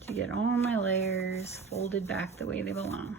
to get all my layers folded back the way they belong.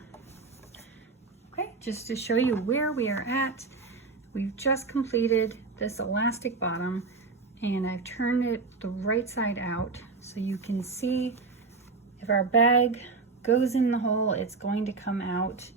Okay, just to show you where we are at, we've just completed this elastic bottom, and I've turned it the right side out so you can see if our bag goes in the hole, it's going to come out.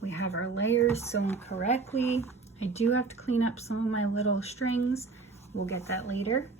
We have our layers sewn correctly. I do have to clean up some of my little strings. We'll get that later.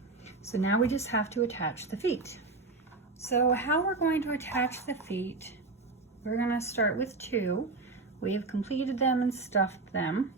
So now we just have to attach the feet. So how we're going to attach the feet, we're going to start with 2. We have completed them and stuffed them.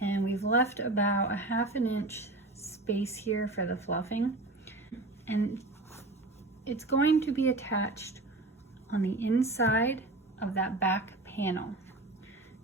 And we've left about a 1/2 inch space here for the fluffing. And it's going to be attached on the inside of that back panel.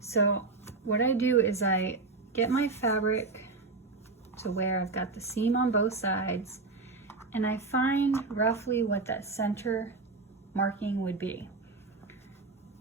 So what I do is I get my fabric to where I've got the seam on both sides, and I find roughly what that center marking would be.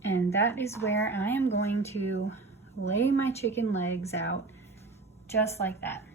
And that is where I am going to lay my chicken legs out just like that.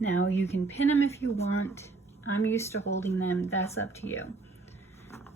Now you can pin them if you want. I'm used to holding them, that's up to you.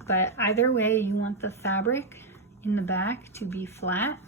But either way, you want the fabric in the back to be flat,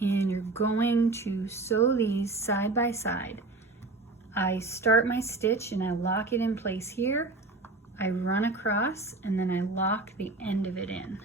and you're going to sew these side by side. I start my stitch and I lock it in place here. I run across and then I lock the end of it in.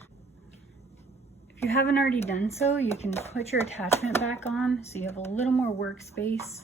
If you haven't already done so, you can put your attachment back on so you have a little more workspace.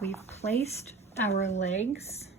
We've placed our legs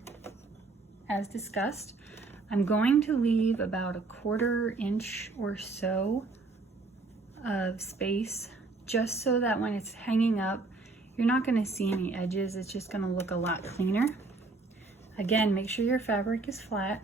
as discussed. I'm going to leave about a 1/4 inch or so of space, just so that when it's hanging up, you're not going to see any edges. It's just going to look a lot cleaner. Again, make sure your fabric is flat.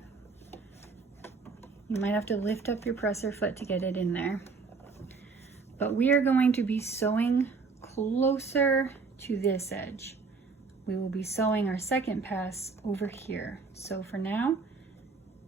You might have to lift up your presser foot to get it in there. But we are going to be sewing closer to this edge. We will be sewing our second pass over here. So for now,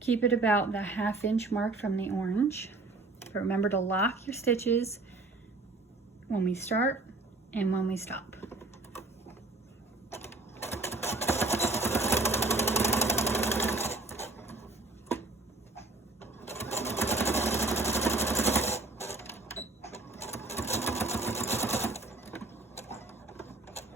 keep it about the 1/2 inch mark from the orange. But remember to lock your stitches when we start and when we stop.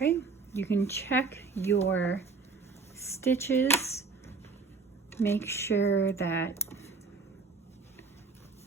Okay, you can check your stitches. Make sure that,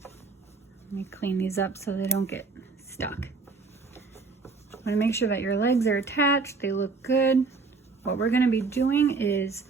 let me clean these up so they don't get stuck. I want to make sure that your legs are attached, they look good. What we're going to be doing is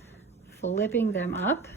flipping them up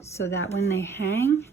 so that when they hang,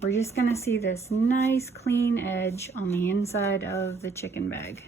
we're just going to see this nice clean edge on the inside of the chicken bag.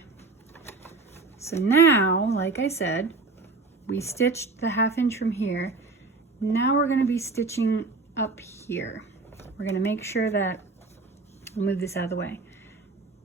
So now, like I said, we stitched the 1/2 inch from here. Now we're going to be stitching up here. We're going to make sure that, we'll move this out of the way.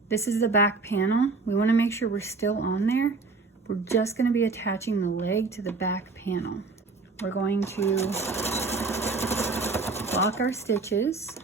This is the back panel. We want to make sure we're still on there. We're just going to be attaching the leg to the back panel. We're going to lock our stitches.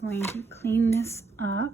Going to clean this up.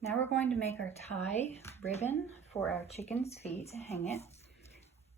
Now we're going to make our tie ribbon for our chicken's feet to hang it.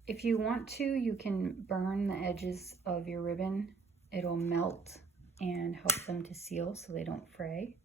If you want to, you can burn the edges of your ribbon. It'll melt and help them to seal so they don't fray.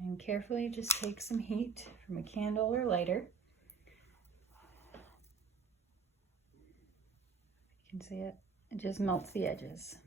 And carefully just take some heat from a candle or lighter. You can see it, it just melts the edges.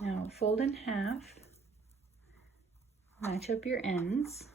Now fold in half, match up your ends,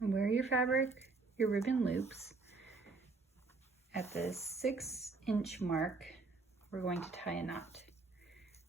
and where your fabric, your ribbon loops. At the 6 inch mark, we're going to tie a knot.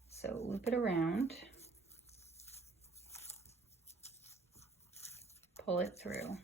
So loop it around, pull it through.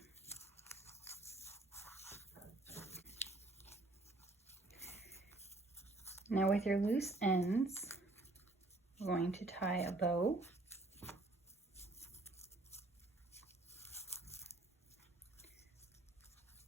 Now with your loose ends, we're going to tie a bow.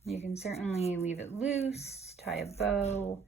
You can certainly leave it loose, tie a bow,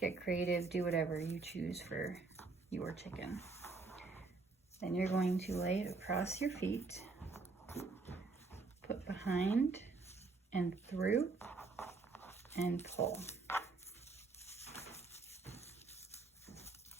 get creative, do whatever you choose for your chicken. Then you're going to lay it across your feet, put behind and through, and pull.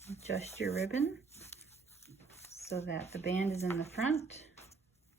Adjust your ribbon so that the band is in the front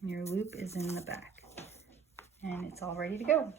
and your loop is in the back. And it's all ready to go.